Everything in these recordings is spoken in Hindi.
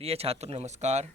प्रिय छात्र नमस्कार।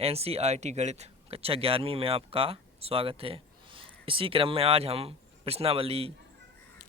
एनसीईआरटी गणित कक्षा 11वीं में आपका स्वागत है। इसी क्रम में आज हम प्रश्नावली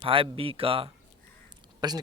5B का प्रश्न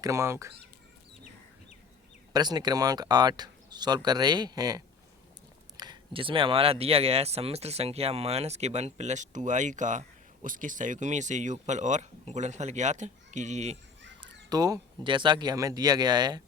क्रमांक 8 सॉल्व कर रहे हैं, जिसमें हमारा दिया गया है सम्मिश्र संख्या -1 + 2i का उसके संयुग्मी से योगफल और गुणनफल ज्ञात कीजिए। तो जैसा कि हमें दिया गया है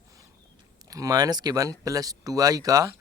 -1 + 2i का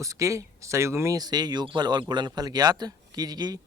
उसके संयुग्मी से योगफल और गुणनफल ज्ञात कीजिए।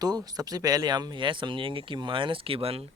तो सबसे पहले हम यह समझेंगे कि -1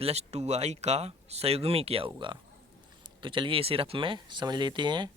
+ 2i का संयुग्मी क्या होगा। तो चलिए इसे रफ में समझ लेते हैं।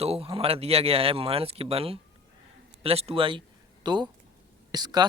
तो हमारा दिया गया है -1 + 2i, तो इसका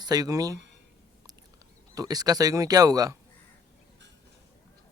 संयुग्मी क्या होगा।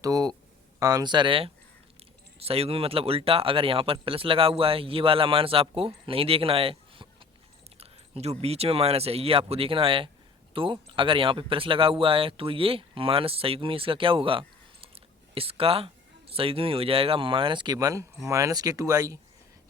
तो आंसर है संयुग्मी मतलब उल्टा। अगर यहाँ पर प्लस लगा हुआ है, ये वाला माइनस आपको नहीं देखना है, जो बीच में माइनस है ये आपको देखना है। तो अगर यहाँ पे प्लस लगा हुआ है तो ये माइनस संयुग्मी इसका क्या होगा, इसका संयुग्मी हो जाएगा -1 - 2i,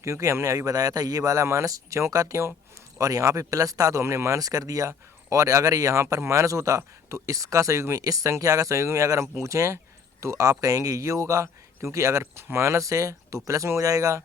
क्योंकि हमने अभी बताया था ये वाला माइनस ज्यों का त्यों, और यहाँ पे प्लस था तो हमने माइनस कर दिया। और अगर यहाँ पर माइनस होता तो इसका संयुग्मी, इस संख्या का संयुग्मी अगर हम पूछें तो आप कहेंगे ये होगा, क्योंकि अगर माइनस है तो प्लस में हो जाएगा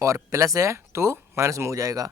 और प्लस है तो माइनस में हो जाएगा।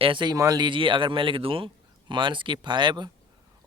ऐसे ही मान लीजिए अगर मैं लिख दूँ -5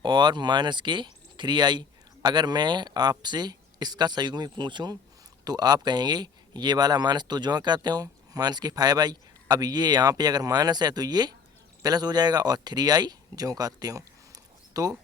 और -3i, अगर मैं आपसे इसका संयुग्मी पूछूं तो आप कहेंगे ये वाला माइनस तो जो कहते हो -5i। अब ये यहाँ पे अगर माइनस है तो ये प्लस हो जाएगा और 3i जो कहते हो। तो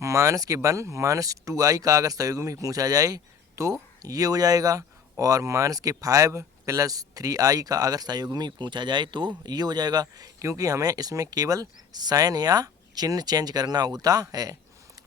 -1 - 2i का अगर संयुग्मी पूछा जाए तो ये हो जाएगा, और -5 + 3i का अगर संयुग्मी पूछा जाए तो ये हो जाएगा, क्योंकि हमें इसमें केवल साइन या चिन्ह चेंज करना होता है।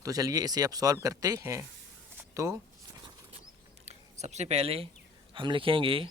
तो चलिए इसे अब सॉल्व करते हैं। तो सबसे पहले हम लिखेंगे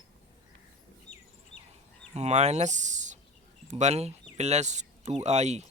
-1 + 2i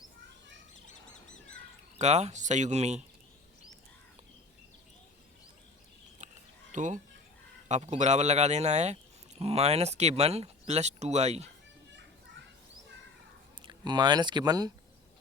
का संयुग्मी। तो आपको बराबर लगा देना है -1 + 2i, -1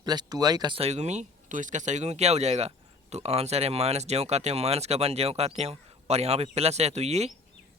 + 2i का संयुग्मी। तो इसका संयुग्मी क्या हो जाएगा, तो आंसर है माइनस ज्यों का त्यों, -1 ज्यों का त्यों, और यहाँ पे प्लस है तो ये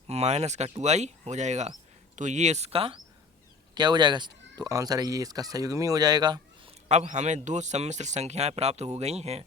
-2i हो जाएगा। तो ये इसका क्या हो जाएगा, तो आंसर है ये इसका संयुग्मी हो जाएगा। अब हमें दो सम्मिश्र संख्याएं प्राप्त हो गई हैं।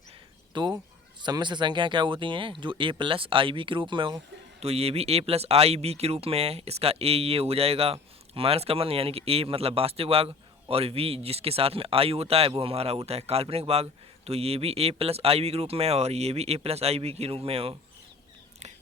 तो सम्मिश्र संख्याएं क्या होती हैं, जो a + ib के रूप में हो। तो ये भी a + ib के रूप में है, इसका a ये हो जाएगा -1 यानी कि a मतलब वास्तविक भाग, और v जिसके साथ में i होता है वो हमारा होता है काल्पनिक भाग। तो ये भी a + ib के रूप में है और ये भी a + ib के रूप में हो,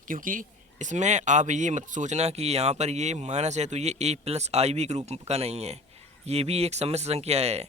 क्योंकि इसमें आप ये मत सोचना कि यहाँ पर ये माइनस है तो ये a + ib के रूप का नहीं है। ये भी एक सम्मिश्र संख्या है।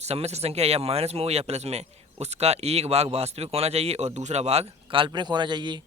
सम्मिश्र संख्या या माइनस में हो या प्लस में, उसका एक भाग वास्तविक होना चाहिए और दूसरा भाग काल्पनिक होना चाहिए।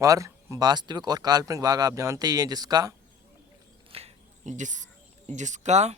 और वास्तविक और काल्पनिक भाग आप जानते ही हैं, जिसका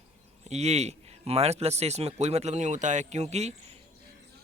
ये माइनस प्लस से इसमें कोई मतलब नहीं होता है, क्योंकि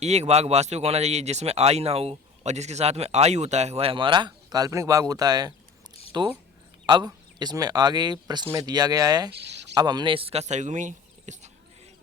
एक भाग वास्तविक होना चाहिए जिसमें आई ना हो, और जिसके साथ में आई होता है वह हमारा काल्पनिक भाग होता है। तो अब इसमें आगे प्रश्न में दिया गया है, अब हमने इसका संयुग्मी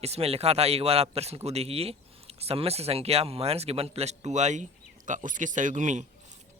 इसमें लिखा था, एक बार आप प्रश्न को देखिए। सम्मिश्र संख्या -1 + 2i का उसके संयुग्मी।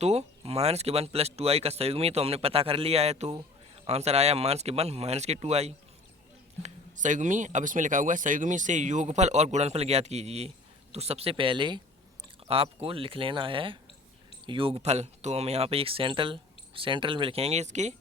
तो -1 + 2i का संयुग्मी तो हमने पता कर लिया है, तो आंसर आया -1 - 2i संयुग्मी। अब इसमें लिखा हुआ है संयुग्मी से योगफल और गुणनफल ज्ञात कीजिए। तो सबसे पहले आपको लिख लेना है योगफल। तो हम यहाँ पे एक सेंट्रल में लिखेंगे इसके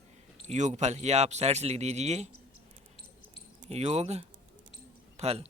योगफल, या आप साइड से लिख दीजिए योगफल,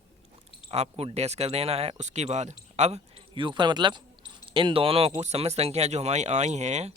आपको डैश कर देना है। उसके बाद अब योगफल मतलब इन दोनों को सम्मिश्र संख्या जो हमारी आई हैं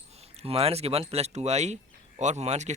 -1 + 2i और -1 -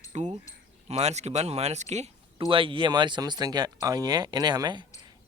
2i, ये हमारी सम्मिश्र संख्या आई हैं, इन्हें हमें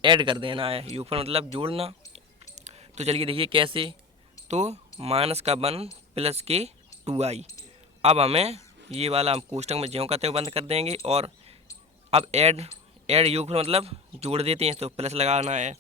ऐड कर देना है। योगफल मतलब जोड़ना। तो चलिए देखिए कैसे। तो -1 + 2i, अब हमें ये वाला हम कोष्टक में ज्यों का त्यों बंद कर देंगे, और अब ऐड योगफल मतलब जोड़ देते हैं, तो प्लस लगाना है।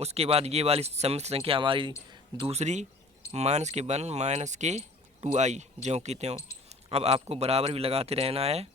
उसके बाद ये वाली सम्मिश्र संख्या हमारी दूसरी -1 - 2i ज्यों की त्यों। अब आपको बराबर भी लगाते रहना है।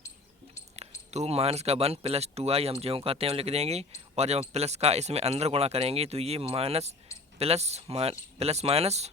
तो माइनस का 1 प्लस 2i हम ज्यों का त्यों लिख देंगे। और जब हम प्लस का इसमें अंदर गुणा करेंगे तो ये माइनस प्लस माइनस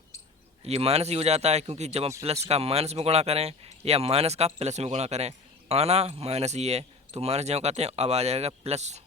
ये माइनस ही हो जाता है, क्योंकि जब हम प्लस का माइनस में गुणा करें या माइनस का प्लस में गुणा करें, आना माइनस ही है। तो माइनस ज्यों का त्यों अब आ जाएगा प्लस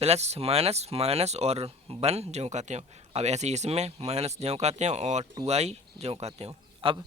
प्लस माइनस माइनस और 1 ज्यों का त्यों। अब ऐसे ही इसमें माइनस ज्यों का त्यों और 2i ज्यों का त्यों। अब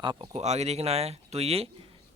आपको आगे देखना है, तो ये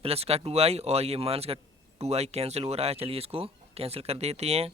प्लस का 2i और ये माइनस का 2i कैंसिल हो रहा है। चलिए इसको कैंसिल कर देते हैं।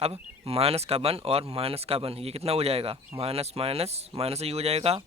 अब माइनस का 1 और माइनस का 1 ये कितना हो जाएगा, माइनस माइनस माइनस ही हो जाएगा,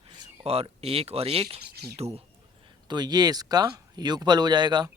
और एक 2। तो ये इसका योगफल हो जाएगा।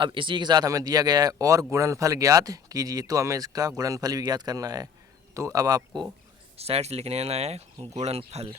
अब इसी के साथ हमें दिया गया है और गुणनफल ज्ञात कीजिए, तो हमें इसका गुणनफल भी ज्ञात करना है। तो अब आपको साइड से लिख लेना है गुणनफल,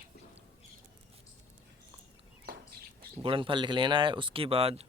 गुणनफल लिख लेना है, उसके बाद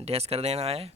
डैश कर देना है।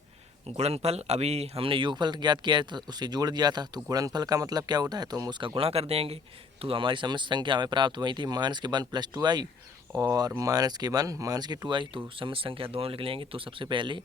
गुणनफल अभी हमने योगफल ज्ञात किया था, उसे जोड़ दिया था, तो गुणनफल का मतलब क्या होता है, तो हम उसका गुणा कर देंगे। तो हमारी समस्त संख्या हमें प्राप्त हुई थी माइनस के 1 प्लस 2i और माइनस के 1 माइनस के 2i। तो समस्त संख्या दोनों लिख लेंगे। तो सबसे पहले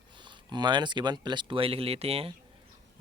माइनस के 1 प्लस 2i लिख लेते हैं,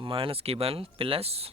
माइनस के 1 प्लस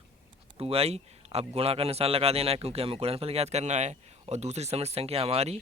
2i। अब गुणा का निशान लगा देना है, क्योंकि हमें गुणनफल ज्ञात करना है। और दूसरी समस्त संख्या हमारी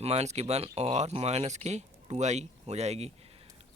माइनस के 1 और माइनस के 2i हो जाएगी।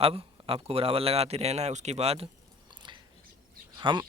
अब आपको बराबर लगाते रहना है। उसके बाद हम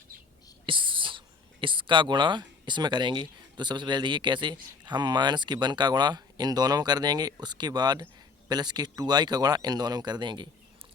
इसका गुणा इसमें करेंगे। तो सबसे पहले देखिए कैसे, हम माइनस के 1 का गुणा इन दोनों में कर देंगे, उसके बाद प्लस के 2i का गुणा इन दोनों में कर देंगे।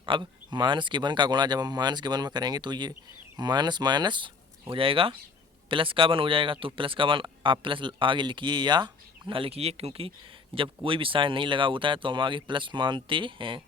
अब माइनस के 1 का गुणा जब हम माइनस के 1 में करेंगे तो ये माइनस माइनस हो जाएगा, प्लस का 1 हो जाएगा। तो प्लस का 1 आप प्लस आगे लिखिए या ना लिखिए, क्योंकि जब कोई भी साइन नहीं लगा होता है तो हम आगे प्लस मानते हैं।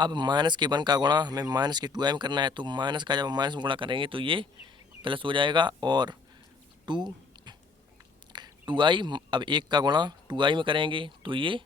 अब माइनस के 1 का गुणा हमें माइनस के 2i में करना है, तो माइनस का जब हम माइनस में गुणा करेंगे तो ये प्लस हो जाएगा, और 2i अब 1 का गुणा 2i में करेंगे तो ये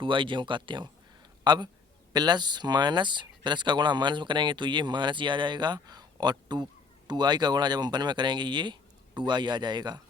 2i ज्यों का त्यों। अब प्लस माइनस प्लस का गुणा माइनस में करेंगे तो ये माइनस ही आ जाएगा, और 2i का गुणा जब हम 1 में करेंगे ये 2i आ जाएगा।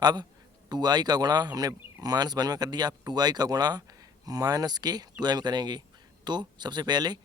अब 2i का गुणा हमने माइनस 1 में कर दिया, अब 2i का गुणा माइनस के 2i में करेंगे। तो सबसे पहले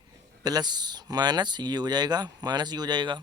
प्लस माइनस ये हो जाएगा, माइनस ही हो जाएगा।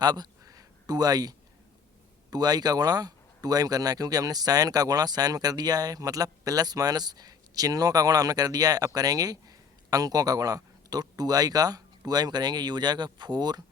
अब 2i का गुणा 2i में करना है, क्योंकि हमने साइन का गुणा साइन में कर दिया है, मतलब प्लस माइनस चिन्हों का गुणा हमने कर दिया है। अब करेंगे अंकों का गुणा, तो 2i का 2i में करेंगे ये हो जाएगा 4,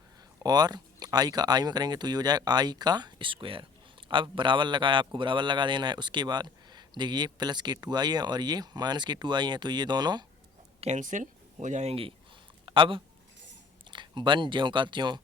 और i का i में करेंगे तो ये हो जाएगा i का स्क्वायर। अब बराबर लगाया, आपको बराबर लगा देना है। उसके बाद देखिए प्लस के 2i है और ये माइनस के 2i हैं, तो ये दोनों कैंसिल हो जाएंगी। अब 1 ज्यों का त्यों,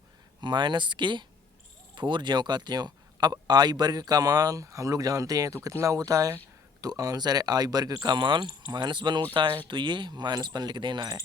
माइनस के 4 ज्यों का त्यों। अब आई वर्ग का मान हम लोग जानते हैं, तो कितना होता है, तो आंसर है आई वर्ग का मान -1 होता है, तो ये -1 लिख देना है।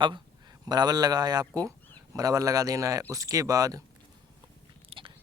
अब बराबर लगा है, आपको बराबर लगा देना है। उसके बाद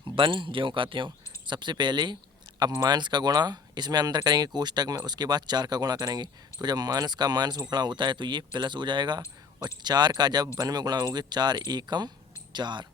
1 ज्यों का त्यों, सबसे पहले अब माइनस का गुणा इसमें अंदर करेंगे कोष्टक में, उसके बाद 4 का गुणा करेंगे। तो जब माइनस का माइनस में गुणा होता है तो ये प्लस हो जाएगा, और 4 का जब 1 में गुणा होंगे 4 एकम 4।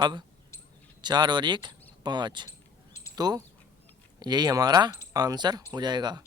अब 4 और 1 5, तो यही हमारा आंसर हो जाएगा।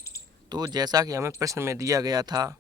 तो जैसा कि हमें प्रश्न में दिया गया था,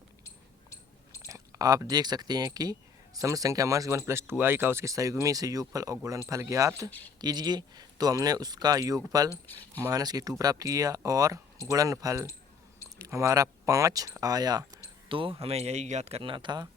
आप देख सकते हैं कि समस्त संख्या -1 प्लस 2i का उसके संयुग्मी से योगफल और गुणनफल ज्ञात कीजिए। तो हमने उसका योगफल -2 प्राप्त किया और गुणनफल हमारा 5 आया। तो हमें यही ज्ञात करना था।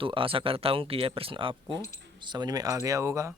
तो आशा करता हूँ कि यह प्रश्न आपको समझ में आ गया होगा,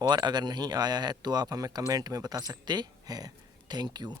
और अगर नहीं आया है तो आप हमें कमेंट में बता सकते हैं। Thank you.